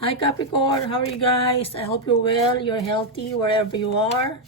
Hi Capricorn, how are you guys? I hope you're well, you're healthy wherever you are.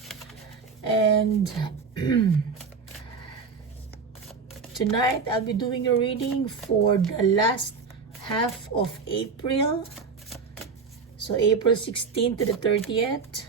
And tonight I'll be doing a reading for the last half of April. So April 16th to the 30th.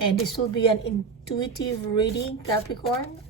And this will be an intuitive reading, Capricorn.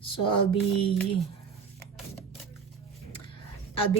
So I'll be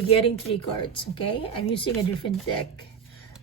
getting 3 cards, okay? I'm using a different deck.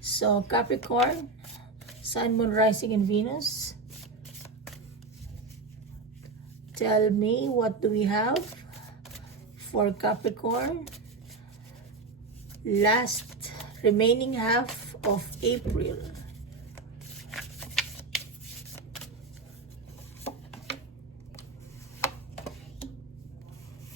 So Capricorn, Sun, Moon, Rising, and Venus. Tell me, what do we have for Capricorn? Last remaining half of April.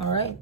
Alright.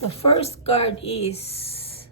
The first card is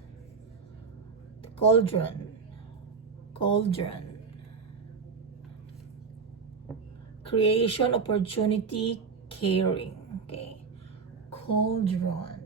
the Cauldron. Cauldron. Creation, opportunity, caring. Okay. Cauldron.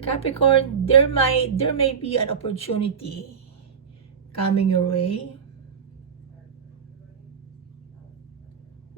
Capricorn, there may be an opportunity coming your way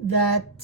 that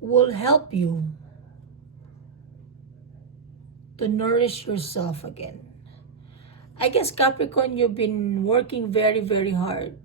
will help you to nourish yourself again. I guess Capricorn, you've been working very, very hard.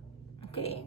Okay.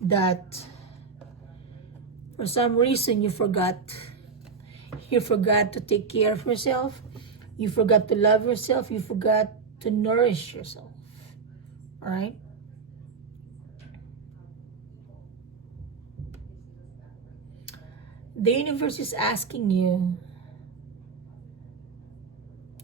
That for some reason you forgot to take care of yourself. You forgot to love yourself. You forgot to nourish yourself. All right? The universe is asking you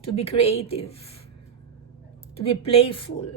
to be creative, to be playful,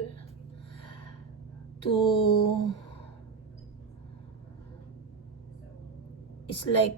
it's like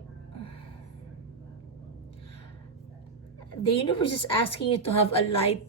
the universe is asking you to have a lighter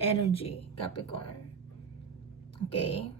energy, Capricorn. Okay?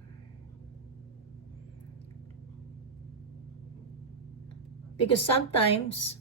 Because sometimes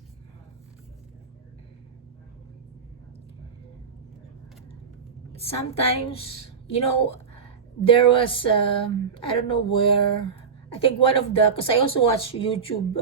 there was I don't know where, I think one of the, because I also watch YouTube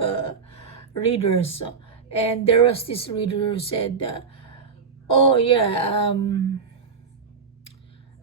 readers, and there was this reader who said oh yeah, I don't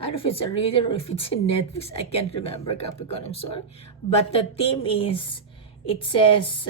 know if it's a reader or if it's in Netflix, I can't remember, Capricorn, I'm sorry, but the theme is, it says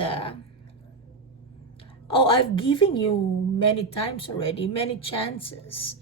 oh, I've given you many times already, many chances,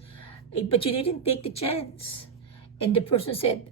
but you didn't take the chance. And the person said,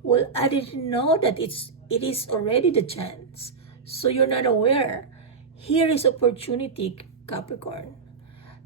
well, I didn't know that it is already the chance. So you're not aware. Here is opportunity, Capricorn.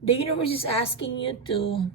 The universe is asking you to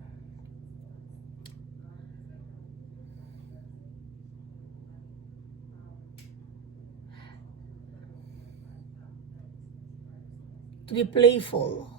be playful.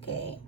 Okay?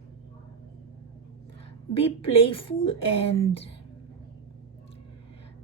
Be playful, and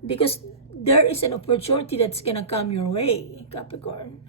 because there is an opportunity that's gonna come your way, Capricorn,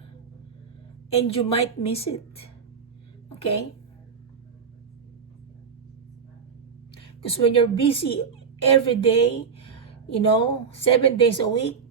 and you might miss it. Okay? Because when you're busy every day, 7 days a week,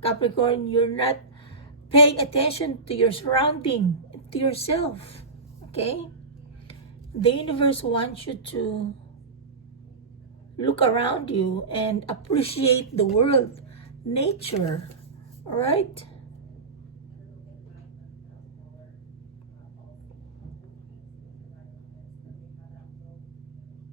Capricorn, you're not paying attention to your surrounding, to yourself. Okay? The universe wants you to look around you and appreciate the world, nature. All right?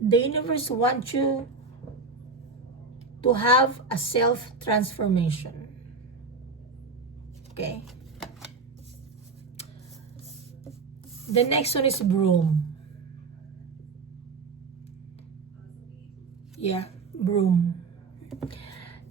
The universe wants you to have a self-transformation. Okay? The next one is broom. Yeah, broom.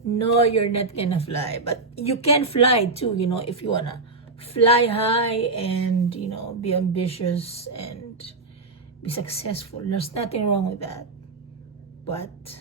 No, you're not gonna fly, but you can fly too, if you wanna fly high and, be ambitious and be successful. There's nothing wrong with that. But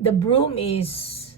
the broom is,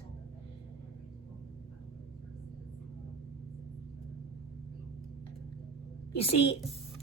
you see,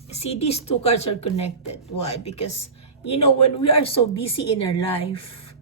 these two cards are connected. Why? Because, you know, when we are so busy in our life,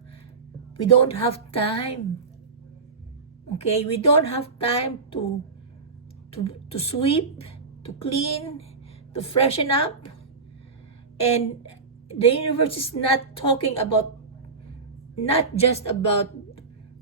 we don't have time. Okay? We don't have time to sweep, to clean, to freshen up. And the universe is not talking about, not just about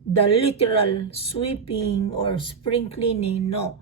the literal sweeping or spring cleaning. No.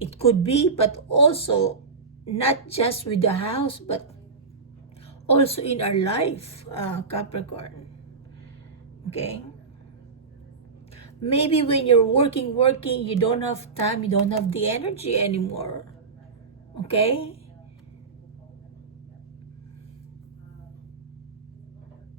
It could be, but also not just with the house, but also in our life, Capricorn. Okay? Maybe when you're working, you don't have time, you don't have the energy anymore. Okay?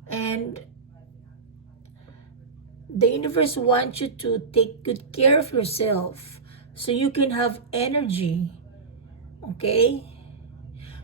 And the universe wants you to take good care of yourself so you can have energy. Okay?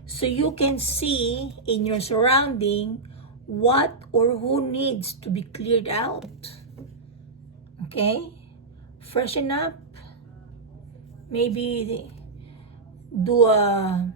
So you can see in your surrounding what or who needs to be cleared out. Okay? Freshen up. Maybe do a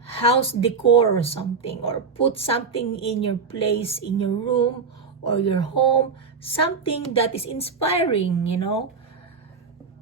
house decor or something, or put something in your place, in your room or your home, something that is inspiring, you know.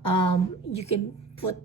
You can put,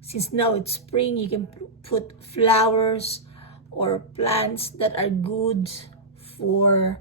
since now it's spring, you can put flowers or plants that are good for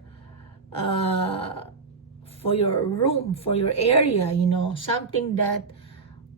your room, for your area, you know, something that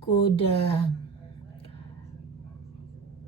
could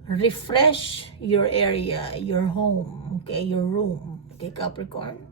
refresh your area, your home, okay, your room, okay, Capricorn.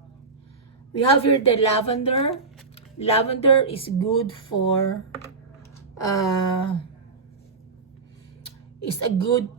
We have here the lavender. Lavender is good for, it's a good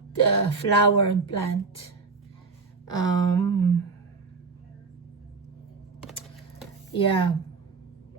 flower and plant. Yeah,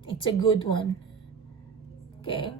it's a good one. Okay.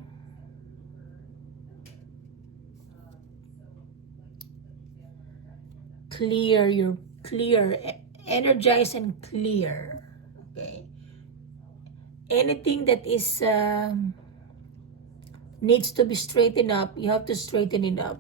Energize and clear. Okay. Anything that is needs to be straightened up, you have to straighten it up.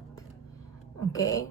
Okay.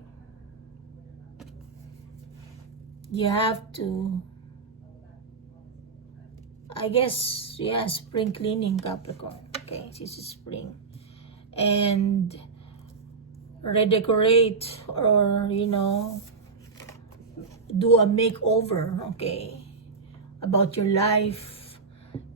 You have to, I guess, yeah, spring cleaning, Capricorn. Okay, this is spring. And redecorate, or, you know, do a makeover, okay, about your life,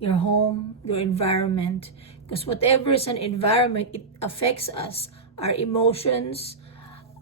your home, your environment. Because whatever is an environment, it affects us, our emotions,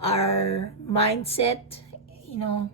our mindset, you know.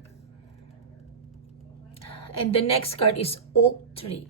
And the next card is Oak Tree.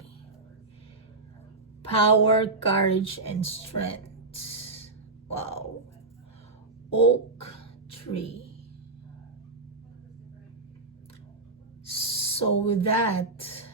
Power, courage, and strength. Wow. Oak Tree. So with that,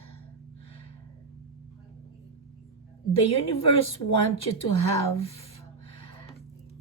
the universe wants you to have,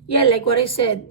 yeah, like what I said,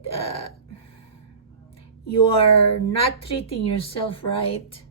you are not treating yourself right,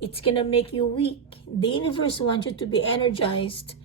it's gonna make you weak. The universe wants you to be energized,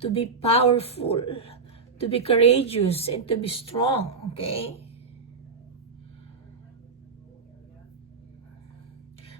to be powerful, to be courageous, and to be strong, okay?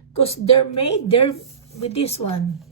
Because with this one,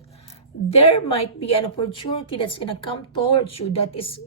there might be an opportunity that's gonna come towards you that is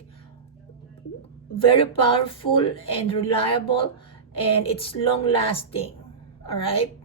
very powerful and reliable, and it's long lasting. All right,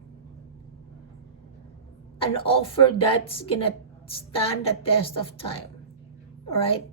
an offer that's gonna stand the test of time. All right,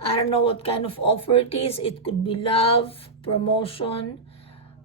I don't know what kind of offer it is. It could be love, promotion,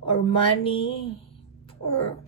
or money, or,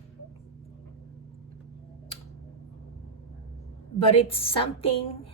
but it's something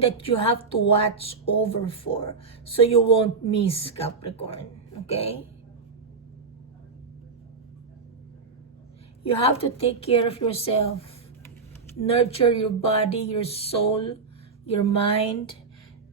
that you have to watch over for, so you won't miss, Capricorn. Okay, you have to take care of yourself, nurture your body, your soul, your mind,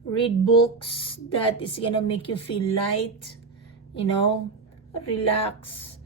read books that is gonna make you feel light, you know, relax.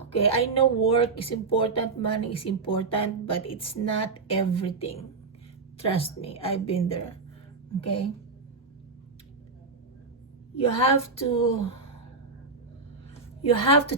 Okay, I know work is important, money is important, but it's not everything. Trust me, I've been there. Okay? You have to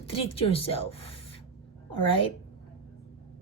treat yourself. All right?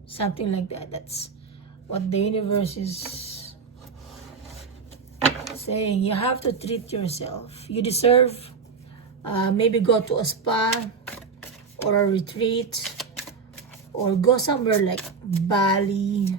Something like that. That's what the universe is saying. You have to treat yourself. You deserve maybe go to a spa or a retreat or go somewhere like Bali.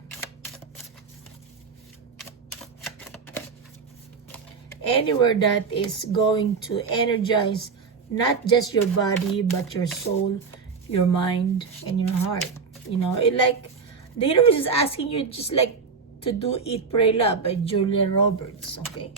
Anywhere that is going to energize not just your body but your soul, your mind, and your heart. You know, it like the universe is asking you just like to do Eat, Pray, Love by Julia Roberts. Okay,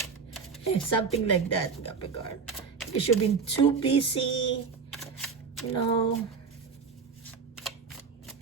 and something like that, Capricorn. Because you've been too busy, you know,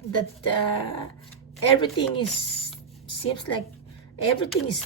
that everything is seems like everything is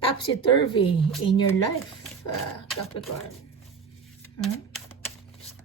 topsy-turvy in your life, Capricorn.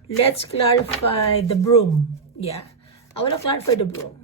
Let's clarify the broom. Yeah, I want to clarify the broom.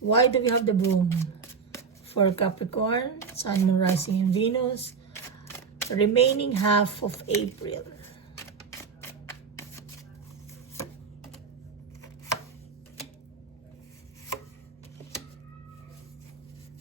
Why do we have the broom? For Capricorn, Sun, Moon, Rising, and Venus, remaining half of April.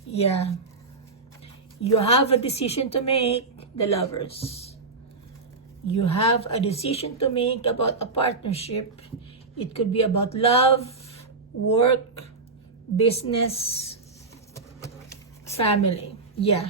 Yeah. You have a decision to make, the Lovers. You have a decision to make about a partnership. It could be about love, work, business, family. Yeah.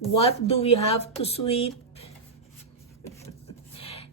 What do we have to sweep?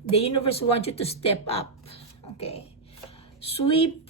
The universe wants you to step up. Okay. Sweep.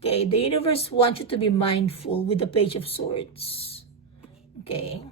Okay. The universe wants you to be mindful with the Page of Swords. Okay.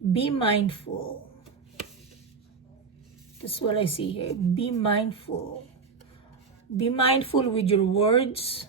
Be mindful. That's what I see here. Be mindful. Be mindful with your words,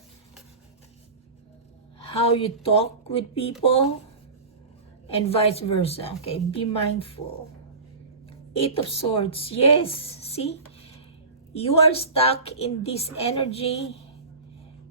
how you talk with people, and vice versa. Okay, be mindful. Eight of Swords. Yes, see? You are stuck in this energy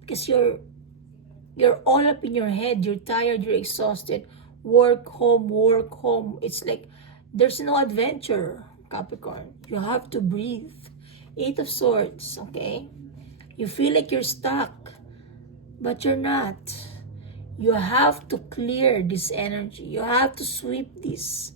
because you're all up in your head. You're tired, you're exhausted. Work, home. It's like there's no adventure, Capricorn. You have to breathe. Eight of Swords, okay? You feel like you're stuck, but you're not. You have to clear this energy. You have to sweep this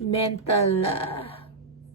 mental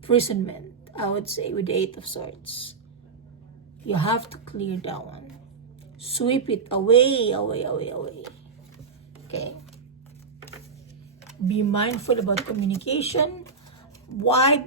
imprisonment, I would say, with the Eight of Swords. You have to clear that one. Sweep it away. Okay? Be mindful about communication. Why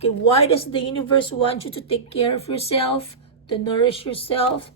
does the universe want you to take care of yourself, to nourish yourself?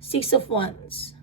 Six of Wands.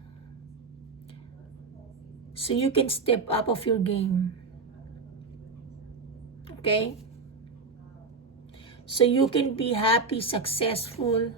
So you can step up of your game. Okay? So you can be happy, successful.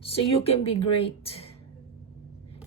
So you can be great.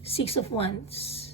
Six of Wands.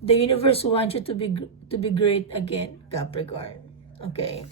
The universe wants you to be great again, Capricorn. Okay?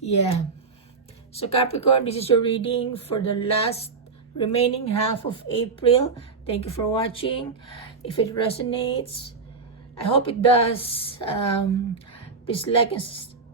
Yeah. So Capricorn, this is your reading for the last remaining half of April. Thank you for watching. If it resonates, I hope it does. Please like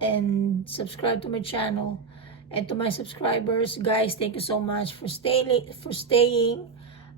and subscribe to my channel. And to my subscribers, guys, thank you so much for staying.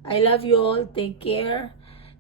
I love you all. Take care.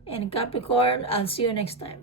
And Capricorn, I'll see you next time.